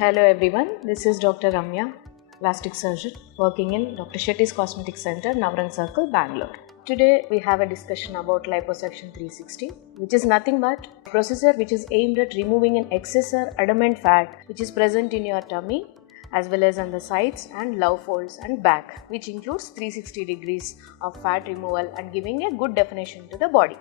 Hello everyone, this is Dr. Ramya, plastic surgeon working in Dr. Shetty Cosmetic Centre, Navrang Circle, Bangalore. Today we have a discussion about liposuction 360, which is nothing but a procedure which is aimed at removing an excess or adamant fat which is present in your tummy as well as on the sides and love folds and back, which includes 360 degrees of fat removal and giving a good definition to the body.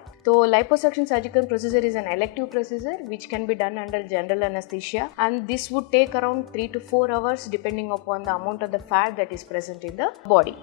So liposuction surgical procedure is an elective procedure which can be done under general anesthesia, and this would take around 3 to 4 hours depending upon the amount of the fat that is present in the body.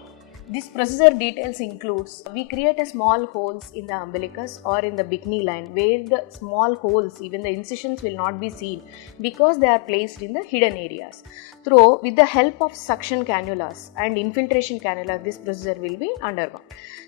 This procedure details includes, we create a small holes in the umbilicus or in the bikini line where the small holes, even the incisions, will not be seen because they are placed in the hidden areas. With the help of suction cannulas and infiltration cannula, this procedure will be undergone.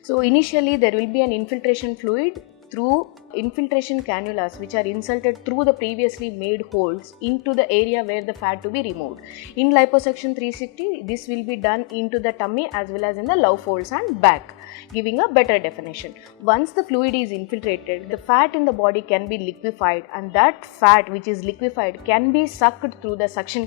So initially there will be an infiltration fluid through infiltration cannulas which are inserted through the previously made holes into the area where the fat to be removed. In liposuction 360, this will be done into the tummy as well as in the love folds and back, giving a better definition. Once the fluid is infiltrated, the fat in the body can be liquefied, and that fat which is liquefied can be sucked through the suction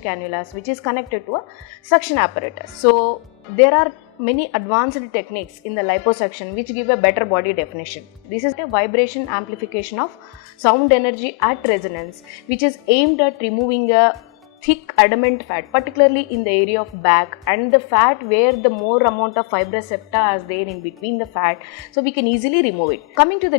cannulas which is connected to a suction apparatus. So there are many advanced techniques in the liposuction which give a better body definition. This is a vibration amplification of sound energy at resonance, which is aimed at removing a thick adamant fat, particularly in the area of back and the fat where the more amount of fibrous septa is there in between the fat, so we can easily remove it. Coming to the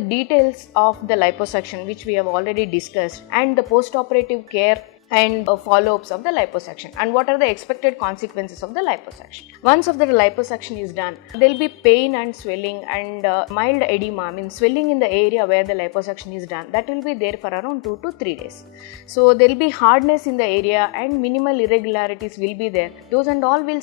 details of the liposuction, which we have already discussed, and the post-operative care and follow-ups of the liposuction, and what are the expected consequences of the liposuction. Once of the liposuction is done, there will be pain and swelling and mild edema, swelling in the area where the liposuction is done. That will be there for around 2 to 3 days. So there will be hardness in the area and minimal irregularities will be there. Those and all will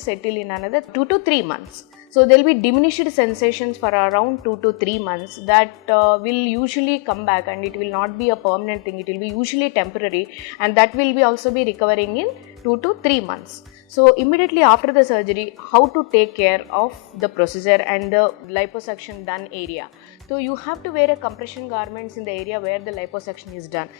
settle in another 2 to 3 months. So there will be diminished sensations for around 2 to 3 months that will usually come back, and it will not be a permanent thing. It will be usually temporary, and that will be also be recovering in 2 to 3 months. So immediately after the surgery, how to take care of the procedure and the liposuction done area. So you have to wear a compression garments in the area where the liposuction is done.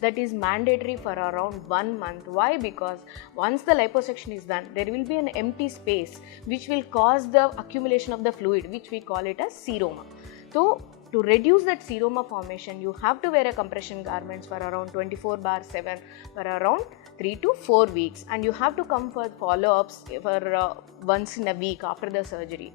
That is mandatory for around 1 month. Why? Because once the liposuction is done, there will be an empty space which will cause the accumulation of the fluid, which we call it as seroma. So to reduce that seroma formation, you have to wear a compression garments for around 24/7 for around 3 to 4 weeks, and you have to come for follow-ups for once in a week after the surgery.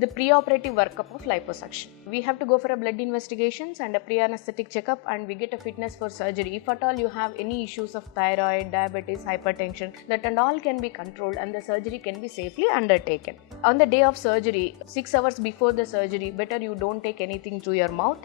The pre-operative workup of liposuction. We have to go for a blood investigations and a pre-anesthetic checkup, and we get a fitness for surgery. If at all you have any issues of thyroid, diabetes, hypertension, that and all can be controlled and the surgery can be safely undertaken. On the day of surgery, 6 hours before the surgery, better you don't take anything through your mouth.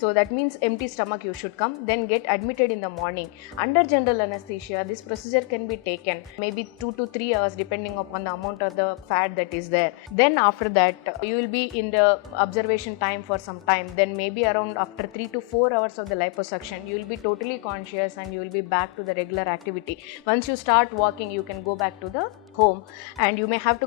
So that means empty stomach you should come, then get admitted in the morning. Under general anesthesia, this procedure can be taken maybe 2 to 3 hours depending upon the amount of the fat that is there. Then after that, you will be in the observation time for some time. Then maybe around after 3 to 4 hours of the liposuction, you will be totally conscious and you will be back to the regular activity. Once you start walking, you can go back to the home, and you may have to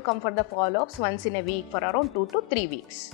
come for the follow-ups once in a week for around 2 to 3 weeks.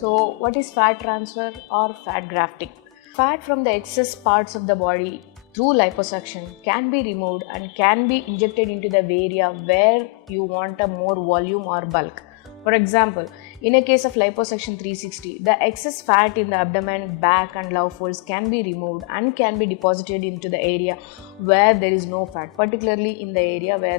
So what is fat transfer or fat grafting? Fat from the excess parts of the body through liposuction can be removed and can be injected into the area where you want a more volume or bulk. For example, in a case of liposuction 360, the excess fat in the abdomen, back and love folds can be removed and can be deposited into the area where there is no fat, particularly in the area where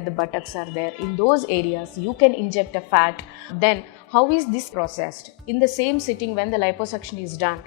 the buttocks are there. In those areas, you can inject a fat. Then, how is this processed? In the same sitting when the liposuction is done,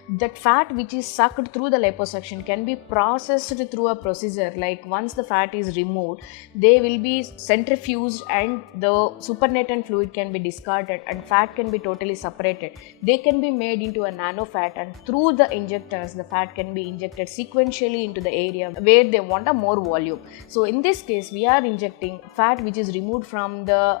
that fat which is sucked through the liposuction can be processed through a procedure. Like once the fat is removed, they will be centrifuged and the supernatant fluid can be discarded and fat can be totally separated. They can be made into a nano fat, and through the injectors the fat can be injected sequentially into the area where they want a more volume. So in this case we are injecting fat which is removed from the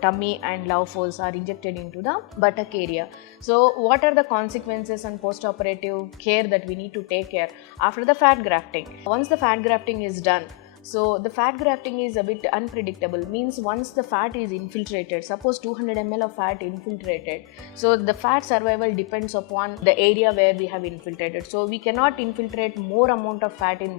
tummy and love folds are injected into the buttock area. So what are the consequences and post-operative care that we need to take care after the fat grafting? Once the fat grafting is done, so the fat grafting is a bit unpredictable, means once the fat is infiltrated, suppose 200 ml of fat infiltrated, so the fat survival depends upon the area where we have infiltrated. So we cannot infiltrate more amount of fat in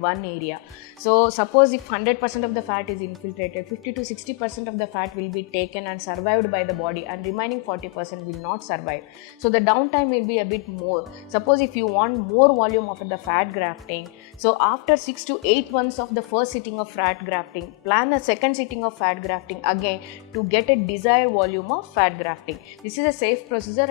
one area. So suppose if 100% of the fat is infiltrated, 50 to 60% of the fat will be taken and survived by the body, and remaining 40% will not survive. So the downtime will be a bit more. Suppose if you want more volume of the fat grafting, so after 6 to 8 months of the first sitting of fat grafting, plan a second sitting of fat grafting again to get a desired volume of fat grafting. This is a safe procedure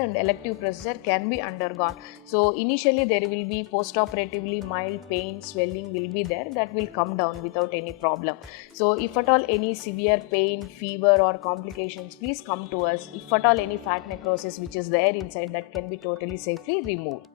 and elective procedure can be undergone. So initially there will be post-operatively mild pain, swelling will be there, that will come down without any problem. So if at all any severe pain, fever or complications, please come to us. If at all any fat necrosis which is there inside, that can be totally safely removed.